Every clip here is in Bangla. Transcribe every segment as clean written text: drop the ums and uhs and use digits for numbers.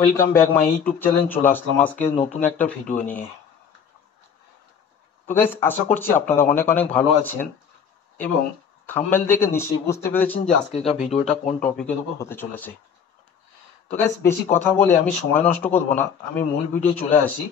Welcome back my YouTube channel. চলে আসলাম আজকে নতুন একটা ভিডিও নিয়ে। তো গাইস, আশা করছি আপনারা অনেক অনেক ভালো আছেন এবং থাম্বনেল দেখে নিশ্চয়ই বুঝতে পেরেছেন যে আজকের ভিডিওটা কোন টপিকের উপর হতে চলেছে। তো গাইস, বেশি কথা বলে আমি সময় নষ্ট করব না, আমি মূল ভিডিও চলে আসি।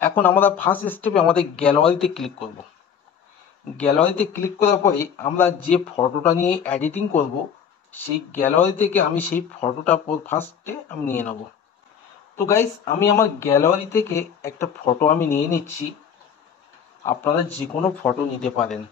এখন আমরা ফার্স্ট স্টেপে আমাদের গ্যালারিতে ক্লিক করব। গ্যালারিতে ক্লিক করার পরে আমরা যে ফটোটা নিয়ে এডিটিং করব, সেই গ্যালারি থেকে আমি সেই ফটোটা ফার্স্টে আমি নিয়ে নেব। তো গাইস, আমি আমার গ্যালারি থেকে একটা ফটো আমি নিয়ে নিচ্ছি। আপনারা যে কোনো ফটো নিতে পারেন।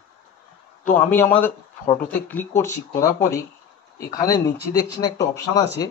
তো আমি আমার ফটোতে ক্লিক করছি, করার পরে এখানে নিচে দেখছেন একটা অপশান আছে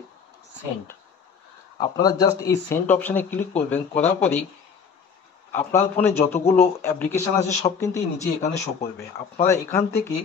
সেন্ড। আপনারা জাস্ট এই সেন্ড অপশানে ক্লিক করবেন। করার পরেই আপনার ফোনে যতগুলো অ্যাপ্লিকেশান আছে সব কিন্তু নিচে এখানে শো করবে। আপনারা এখান থেকে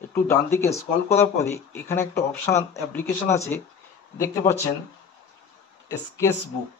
একটু ডান দিকে স্ক্রল করার পরে এখানে একটা অপশান অ্যাপ্লিকেশান আছে, দেখতে পাচ্ছেন স্কেচ বুক।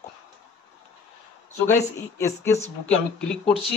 সো গাইস, এই স্কেচ বুকে আমি ক্লিক করছি।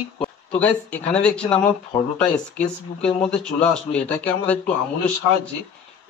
তো গাইস, এখানে দেখছেন আমার ফটোটা স্কেচ বুকের মধ্যে চলে আসলো। এটাকে আমরা একটু আঙুলের সাহায্যে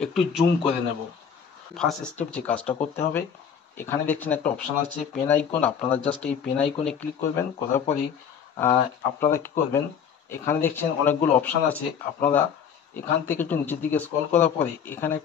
একটু জুম করে নেব। ফার্স্ট স্টেপ যে কাজটা করতে হবে, এখানে দেখছেন একটা অপশান আছে পেন আইকন। আপনারা জাস্ট এই পেন আইকনে ক্লিক করবেন। করার পরে আপনারা কি করবেন, এখানে দেখছেন অনেকগুলো অপশান আছে। আপনারা এখান থেকে একটু নিচের দিকে স্ক্রল করার পরে এখানে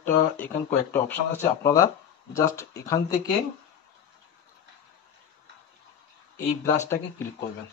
কয়েকটা অপশান আছে। আপনারা জাস্ট এখান থেকে এই ব্রাশটাকে ক্লিক করবেন।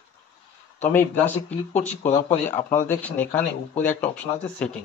তো আমি এই ব্রাশে ক্লিক করছি। করার পরে আপনারা দেখছেন এখানে উপরে একটা অপশান আছে সেটিং।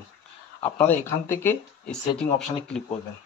আপনারা এখান থেকে এই সেটিং অপশানে ক্লিক করবেন।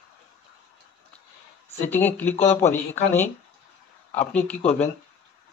সেটিংয়ে ক্লিক করার পরে এখানে আপনি কি করবেন,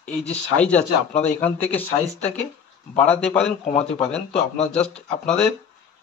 এই যে সাইজ আছে আপনারা এখান থেকে সাইজটাকে বাড়াতে পারেন, কমাতে পারেন। তো আপনারা জাস্ট আপনাদের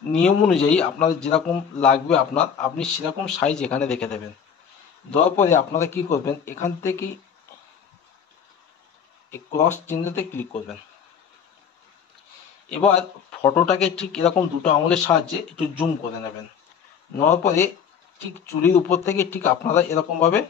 নিয়ম অনুযায়ী আপনাদের যেরকম লাগবে আপনি সেরকম সাইজ এখানে রেখে দেবেন। দেওয়ার পরে আপনারা কি করবেন, এখান থেকে এই ক্রস চিহ্নতে ক্লিক করবেন। এবার ফটোটাকে ঠিক এরকম দুটো আঙুলের সাহায্যে একটু জুম করে নেবেন। নেওয়ার পরে ঠিক চুলির উপর থেকে ঠিক আপনারা এরকমভাবে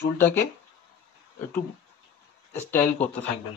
চুলটাকে একটু স্টাইল করতে থাকবেন।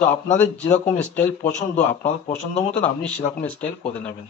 তো আপনাদের যেরকম স্টাইল পছন্দ, আপনার পছন্দ মতন আপনি সেরকম স্টাইল করে নেবেন।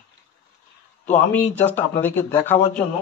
তো আমি জাস্ট আপনাদেরকে দেখাবার জন্য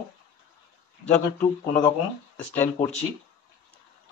যাকে একটু কোনো রকম স্টাইল করছি।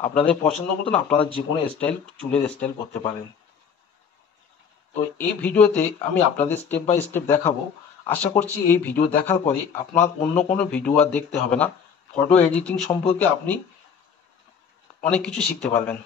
আপনাদের পছন্দ মতন আপনারা যে কোনো স্টাইল, চুলের স্টাইল করতে পারেন। তো এই ভিডিওতে আমি আপনাদের স্টেপ বাই স্টেপ দেখাবো। আশা করছি এই ভিডিও দেখার পরে আপনার অন্য কোনো ভিডিও আর দেখতে হবে না। ফটো এডিটিং সম্পর্কে আপনি অনেক কিছু শিখতে পারবেন।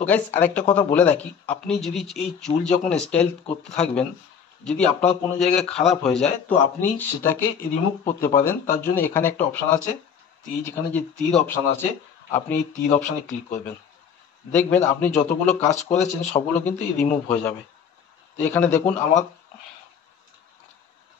তো গাইস, আরেকটা কথা বলে রাখি, আপনি যদি এই চুল যখন স্টাইল করতে থাকবেন, যদি আপনার কোনো জায়গায় খারাপ হয়ে যায় তো আপনি সেটাকে রিমুভ করতে পারেন। তার জন্য এখানে একটা অপশান আছে, এই যেখানে যে তীর অপশান আছে, আপনি এই তীর অপশানে ক্লিক করবেন। দেখবেন আপনি যতগুলো কাজ করেছেন সবগুলো কিন্তু রিমুভ হয়ে যাবে। তো এখানে দেখুন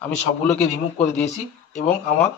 আমি সবগুলোকে রিমুভ করে দিয়েছি এবং আমার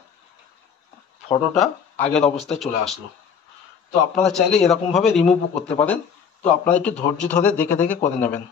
ফটোটা আগের অবস্থায় চলে আসলো। তো আপনারা চাইলে এরকমভাবে রিমুভও করতে পারেন। তো আপনারা একটু ধৈর্য ধরে দেখে দেখে করে নেবেন।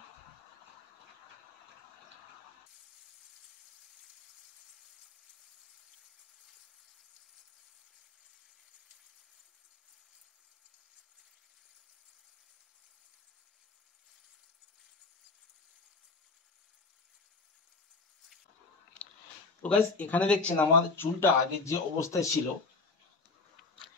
তো গাইস, এখানে দেখছেন আমার চুলটা আগের যে অবস্থায় ছিল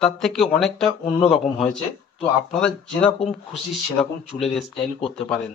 তার থেকে অনেকটা অন্যরকম হয়েছে। তো আপনারা যেরকম খুশি সেরকম চুলের স্টাইল করতে পারেন।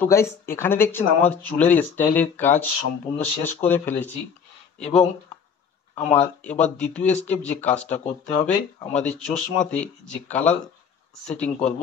তো গাইস, এখানে দেখছেন আমার চুলের স্টাইলের কাজ সম্পূর্ণ শেষ করে ফেলেছি এবং আমার এবার দ্বিতীয় স্টেপ যে কাজটা করতে হবে, আমাদের চশমাতে যে কালার সেটিং করব,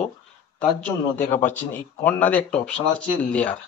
তার জন্য দেখা পাচ্ছেন এই কর্নারে একটা অপশান আছে লেয়ার।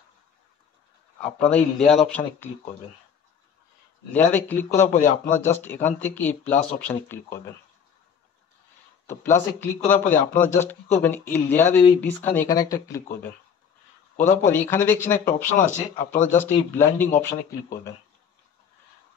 আপনারা এই লেয়ার অপশানে ক্লিক করবেন। লেয়ারে ক্লিক করার পরে আপনারা জাস্ট এখান থেকে এই প্লাস অপশানে ক্লিক করবেন। তো প্লাসে ক্লিক করার পরে আপনারা জাস্ট কি করবেন, এই লেয়ারের এই বীজখানে এখানে একটা ক্লিক করবেন। করার পরে এখানে দেখছেন একটা অপশান আছে, আপনারা জাস্ট এই ব্লেন্ডিং অপশানে ক্লিক করবেন।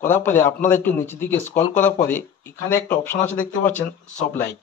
করার পরে আপনারা একটু নিচের দিকে স্ক্রল করার পরে এখানে একটা অপশান আছে, দেখতে পাচ্ছেন সফট লাইট।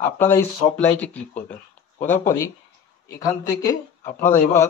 আপনারা এই সফট লাইটে ক্লিক করবেন। করার পরে এখান থেকে আপনারা এবার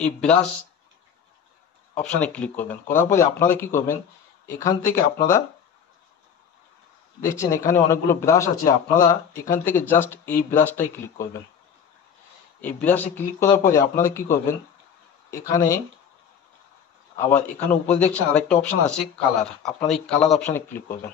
এই ব্রাশ অপশানে ক্লিক করবেন। করার পরে আপনারা কি করবেন, এখান থেকে আপনারা দেখছেন এখানে অনেকগুলো ব্রাশ আছে, আপনারা এখান থেকে জাস্ট এই ব্রাশটাই ক্লিক করবেন। এই ব্রাশে ক্লিক করার পরে আপনারা কি করবেন, এখানে আবার এখানে উপরে দেখছেন আরেকটা অপশান আছে কালার, আপনারা এই কালার অপশানে ক্লিক করবেন।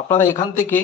আপনারা এখান থেকে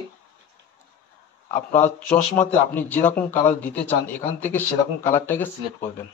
আপনার চশমাতে আপনি যেরকম কালার দিতে চান এখান থেকে সেরকম কালারটাকে সিলেক্ট করবেন।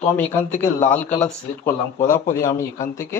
তো আমি এখান থেকে লাল কালার সিলেক্ট করলাম, করার পরে আমি এখান থেকে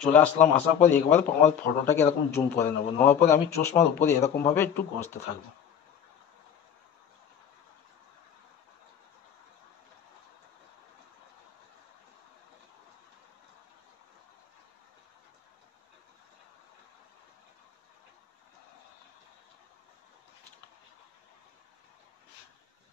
চলে আসলাম, আসার পরে একবার আমার ফটোটাকে এরকম জুম করে নেবো, নেওয়ার পরে আমি চশমার উপরে এরকমভাবে একটু ঘষতে থাকবো।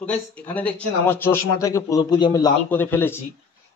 তো গাইস এখানে দেখছেন আমার চশমাটাকে পুরোপুরি আমি লাল করে ফেলেছি।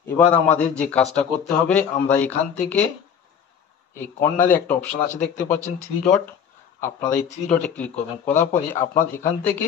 এবার আমাদের যে কাজটা করতে হবে, আমরা এখান থেকে এই কর্নারে একটা অপশন আছে দেখতে পাচ্ছেন থ্রি ডট, আপনারা এই থ্রি ডটে ক্লিক করবেন, করার পরে আপনার এখান থেকে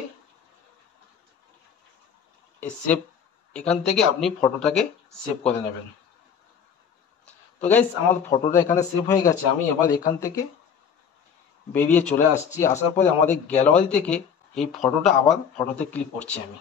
এই সেভ, এখান থেকে আপনি ফটোটাকে সেভ করে নেবেন। তো গাইস আমার ফটোটা এখানে সেভ হয়ে গেছে, আমি এবার এখান থেকে বেরিয়ে চলে আসছি, আসার পরে আমাদের গ্যালারি থেকে এই ফটোটা আবার ফটোতে ক্লিক করছি আমি।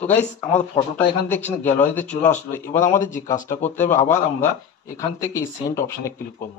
তো গাইস আমার ফটোটা এখান দেখছেন গ্যালারিতে চলে আসলো। এবার আমাদের যে কাজটা করতে হবে, আবার আমরা এখান থেকে এই সেন্ট অপশানে ক্লিক করব।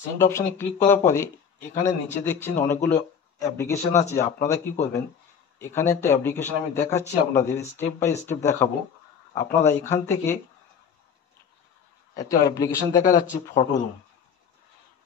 সেন্ট অপশানে ক্লিক করার পরে এখানে নিচে দেখছেন অনেকগুলো অ্যাপ্লিকেশন আছে, আপনারা কি করবেন, এখানে একটা অ্যাপ্লিকেশন আমি দেখাচ্ছি আপনাদের, স্টেপ বাই স্টেপ দেখাবো। আপনারা এখান থেকে একটা অ্যাপ্লিকেশন দেখা যাচ্ছে ফটোরুম।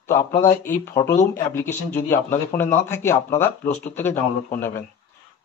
তো আপনারা এই ফটোরুম অ্যাপ্লিকেশন যদি আপনাদের ফোনে না থাকে আপনারা প্লে স্টোর থেকে ডাউনলোড করে নেবেন।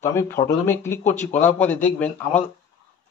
তো আমি ফটোরুমে ক্লিক করছি, করার পরে দেখবেন আমার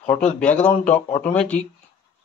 ফটোর ব্যাকগ্রাউন্ডটা অটোমেটিক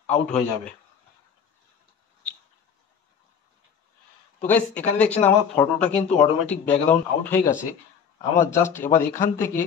আউট হয়ে যাবে। তো গাইস এখানে দেখছেন আমার ফটোটা কিন্তু অটোমেটিক ব্যাকগ্রাউন্ড আউট হয়ে গেছে। আমরা জাস্ট এবার এখান থেকে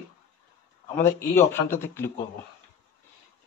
আমরা এই অপশানটাতে ক্লিক করব।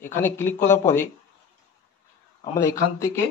এখানে ক্লিক করার পরে আমরা এখান থেকে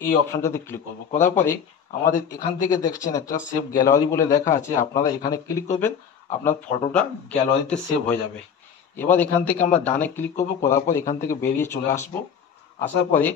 এই অপশানটাতে ক্লিক করব, করার পরে আমাদের এখান থেকে দেখছেন একটা সেভ গ্যালারি বলে লেখা আছে, আপনারা এখানে ক্লিক করবেন, আপনার ফটোটা গ্যালারিতে সেভ হয়ে যাবে। এবার এখান থেকে আমরা ডানে ক্লিক করব, করার পর এখান থেকে বেরিয়ে চলে আসব। আসার পরে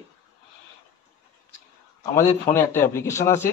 আমাদের ফোনে একটা অ্যাপ্লিকেশন আছে,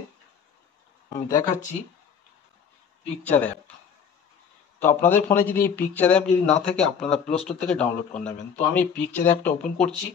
আমি দেখাচ্ছি পিকচার অ্যাপ। তো আপনাদের ফোনে যদি এই পিকচার অ্যাপ যদি না থাকে আপনারা প্লে স্টোর থেকে ডাউনলোড করে নেবেন। তো আমি পিকচার অ্যাপটা ওপেন করছি।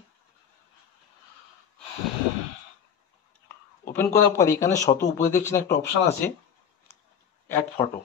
ওপেন করার পরে এখানে শত উপরে দেখছেন একটা অপশান আছে অ্যাড ফটো।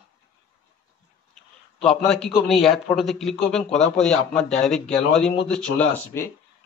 তো আপনারা কি করবেন, এই অ্যাড ফটোতে ক্লিক করবেন, করার পরে আপনার ডাইরেক্ট গ্যালারির মধ্যে চলে আসবে।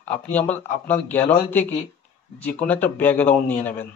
আপনি আপনার গ্যালারি থেকে যে কোনো একটা ব্যাকগ্রাউন্ড নিয়ে নেবেন।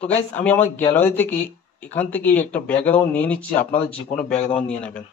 তো গাইস আমি আমার গ্যালারি থেকে এখান থেকে একটা ব্যাকগ্রাউন্ড নিয়ে নিচ্ছি, আপনারা যে কোনো ব্যাকগ্রাউন্ড নিয়ে নেবেন।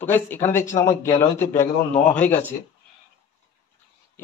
তো গাইস এখানে দেখছেন আমার গ্যালারিতে ব্যাকগ্রাউন্ড নেওয়া হয়ে গেছে।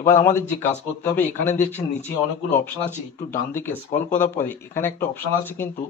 এবার আমাদের যে কাজ করতে হবে, এখানে দেখছেন নিচে অনেকগুলো অপশান আছে, একটু ডান দিকে স্ক্রল করার পরে এখানে একটা অপশান আছে কিন্তু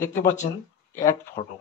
দেখতে পাচ্ছেন অ্যাড ফটো।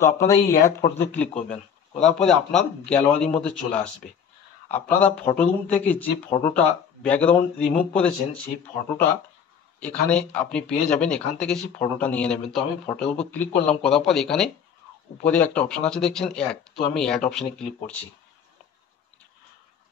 তো আপনারা এই অ্যাড ফটোতে ক্লিক করবেন, করার পরে আপনার গ্যালারির মধ্যে চলে আসবে। আপনারা ফটো রুম থেকে যে ফটোটা ব্যাকগ্রাউন্ড রিমুভ করেছেন সেই ফটোটা এখানে আপনি পেয়ে যাবেন, এখান থেকে সেই ফটোটা নিয়ে নেবেন। তো আমি ফটোর উপর ক্লিক করলাম, করার পর এখানে উপরে একটা অপশান আছে দেখছেন অ্যাড, তো আমি অ্যাড অপশানে ক্লিক করছি।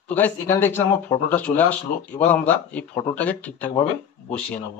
তো গাইস এখানে দেখছেন আমার ফটোটা চলে আসলো। এবার আমরা এই ফটোটাকে ঠিকঠাকভাবে বসিয়ে নেব।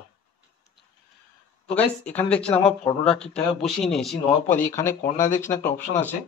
তো গাইস এখানে দেখছেন আমার ফটোটা ঠিকঠাকভাবে বসিয়ে নিয়েছি, নেওয়ার পরে এখানে কর্নারে দেখছেন একটা অপশান আছে,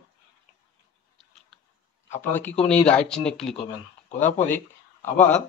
আপনারা কি করবেন, এই রাইট চিহ্নে ক্লিক করবেন, করার পরে আবার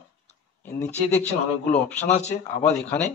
নিচে দেখছেন অনেকগুলো অপশান আছে, আবার এখানে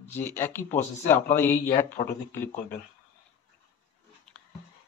যে একই প্রসেসে আপনারা এই অ্যাড ফটোতে ক্লিক করবেন।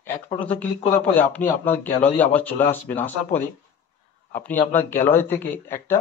অ্যাড ফটোতে ক্লিক করার পরে আপনি আপনার গ্যালারি আবার চলে আসবেন, আসার পরে আপনি আপনার গ্যালারি থেকে একটা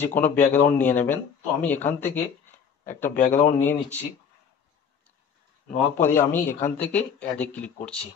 যে কোনো ব্যাকগ্রাউন্ড নিয়ে নেবেন। তো আমি এখান থেকে একটা ব্যাকগ্রাউন্ড নিয়ে নিচ্ছি, নেওয়ার পরে আমি এখান থেকে অ্যাডে ক্লিক করছি।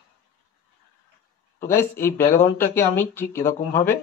তো গাইস এই ব্যাকগ্রাউন্ডটাকে আমি ঠিক এরকমভাবে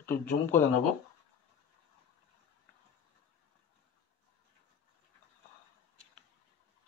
একটু জুম করে নেব।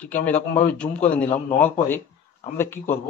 ঠিক আমি এরকমভাবে জুম করে নিলাম, নেওয়ার পরে আমরা কি করব,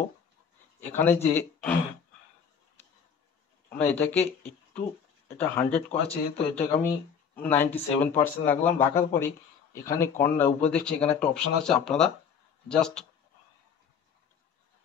এখানে যে আমরা এটাকে একটু, এটা 100 আছে, তো এটাকে আমি 97% রাখলাম। রাখার পরে এখানে কর্নার উপরে দেখছি এখানে একটা অপশান আছে, আপনারা জাস্ট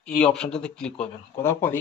এই অপশানটাতে ক্লিক করবেন। করার পরে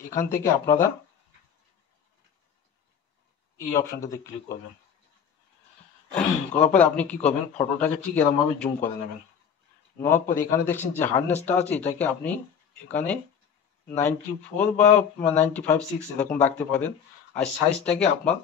এখান থেকে আপনারা এই অপশানটাতে ক্লিক করবেন। করার পরে আপনি কি করবেন, ফটোটাকে ঠিক এরকমভাবে জুম করে নেবেন। নেওয়ার পরে এখানে দেখছেন যে হার্ডনেসটা আছে, এটাকে আপনি এখানে 94 বা 95-6 এরকম রাখতে পারেন। আর সাইজটাকে আপনার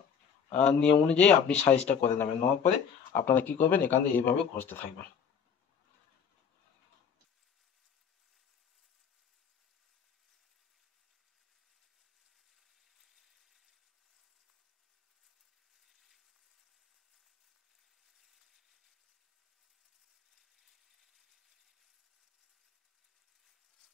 নিয়ম অনুযায়ী আপনি সাইজটা করে নেবেন। নেওয়ার পরে আপনারা কি করবেন, এখানে এইভাবে ঘষতে থাকবেন।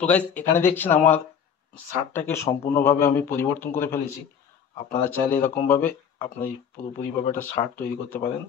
তো গাইজ এখানে দেখছেন আমার শার্টটাকে সম্পূর্ণভাবে আমি পরিবর্তন করে ফেলেছি। আপনারা চাইলে এরকমভাবে আপনি পুরোপুরিভাবে একটা শার্ট তৈরি করতে পারেন।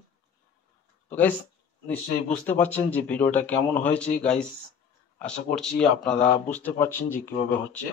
তো গাইজ নিশ্চয়ই বুঝতে পারছেন যে ভিডিওটা কেমন হয়েছে। গাইজ আশা করছি আপনারা বুঝতে পারছেন যে কীভাবে হচ্ছে।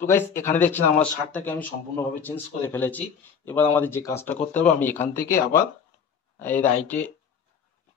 তো গাইজ এখানে দেখছেন আমার শার্টটাকে আমি সম্পূর্ণভাবে চেঞ্জ করে ফেলেছি। এবার আমাদের যে কাজটা করতে হবে, আমি এখান থেকে আবার এই রাইটে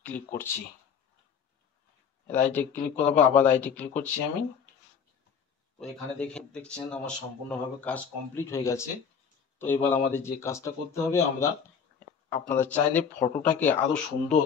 ক্লিক করছি। রাইটে ক্লিক করার পর আবার রাইটে ক্লিক করছি আমি। তো এখানে দেখছেন আমার সম্পূর্ণভাবে কাজ কমপ্লিট হয়ে গেছে। তো এবার আমাদের যে কাজটা করতে হবে, আপনারা চাইলে ফটোটাকে আরো সুন্দর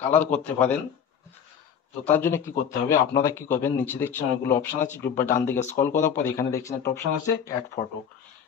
কালার করতে পারেন। তো তার জন্য কি করতে হবে, আপনারা কি করবেন, নিচে দেখছেন অনেকগুলো অপশন আছে, বা ডান দিকে স্ক্রল করার পরে এখানে দেখছেন একটা অপশন আছে অ্যাড ফটো।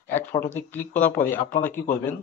অ্যাড ফটোতে ক্লিক করার পরে আপনারা কি করবেন,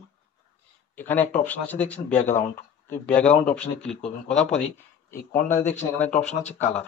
এখানে একটা অপশন আছে দেখছেন ব্যাকগ্রাউন্ড। তো ব্যাকগ্রাউন্ড অপশনে ক্লিক করবেন। করার পরে এই কর্নারে দেখছেন এখানে একটা অপশন আছে কালার।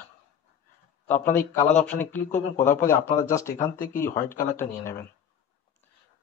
তো আপনারা এই কালার অপশনে ক্লিক করবেন। করার পরে আপনারা জাস্ট এখান থেকে এই হোয়াইট কালারটা নিয়ে নেবেন।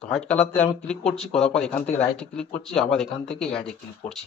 তো হোয়াইট কালারতে আমি ক্লিক করছি। করার পর এখান থেকে রাইটে ক্লিক করছি, আবার এখান থেকে অ্যাডে ক্লিক করছি।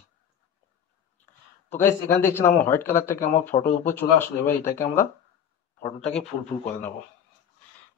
তো গাইস এখানে দেখছেন আমার হোয়াইট কালারটাকে আমার ফটোর উপর চলে আসলো। এবার এটাকে আমরা ফটোটাকে ফুল করে নেব।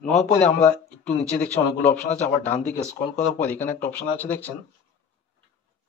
নেওয়ার পরে আমরা একটু নিচে দেখছি অনেকগুলো অপশন আছে, আবার ডান দিকে স্ক্রল করার পর এখানে একটা অপশন আছে দেখছেন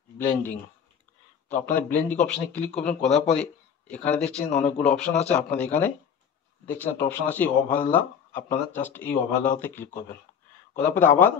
ব্লেন্ডিং। তো আপনারা ব্লেন্ডিং অপশনে ক্লিক করবেন। করার পরে এখানে দেখছেন অনেকগুলো অপশন আছে, আপনারা এখানে দেখছেন একটা অপশন আছে ওভারলা। আপনারা জাস্ট এই ওভারলাতে ক্লিক করবেন। করার পরে আবার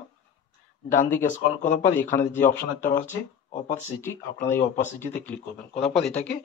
ডান দিকে স্ক্রল করার পর এখানে যে অপশন একটা আছে অপাসিটি, আপনারা এই অপাসিটিতে ক্লিক করবেন। করার পর এটাকে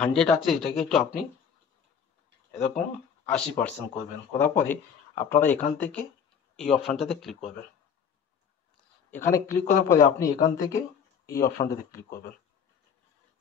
100 আছে, এটাকে একটু আপনি এরকম 80% করবেন। করার পরে আপনারা এখান থেকে এই অপশনটাতে ক্লিক করবেন। এখানে ক্লিক করার পরে আপনি এখান থেকে এই অপশনটাতে ক্লিক করবেন।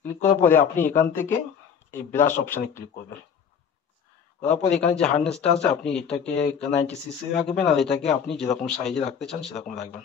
ক্লিক করার পরে আপনি এখান থেকে এই ব্রাশ অপশনে ক্লিক করবেন। করার পর এখানে যে হার্ডনেসটা আছে আপনি এটাকে 96 রাখবেন, আর এটাকে আপনি যেরকম সাইজে রাখতে চান সেরকম রাখবেন।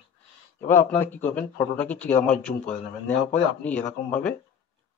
এবার আপনারা কি করবেন, ফটোটাকে ঠিক এরকম জুম করে নেবেন। নেওয়ার পরে আপনি এরকম ভাবে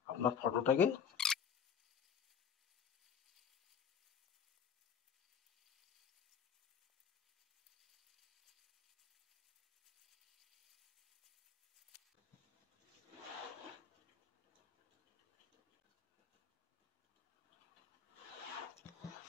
আপনার ফটোটাকে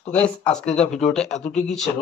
তো গাইস আজকের ভিডিওটা এতটুকুই ছিল।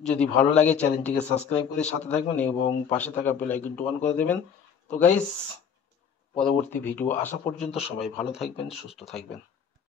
যদি ভালো লাগে চ্যানেলটিকে সাবস্ক্রাইব করে সাথে থাকবেন এবং পাশে থাকা বেল আইকনটি অন করে দেবেন। তো গাইস পরবর্তী ভিডিও আসা পর্যন্ত সবাই ভালো থাকবেন, সুস্থ থাকবেন।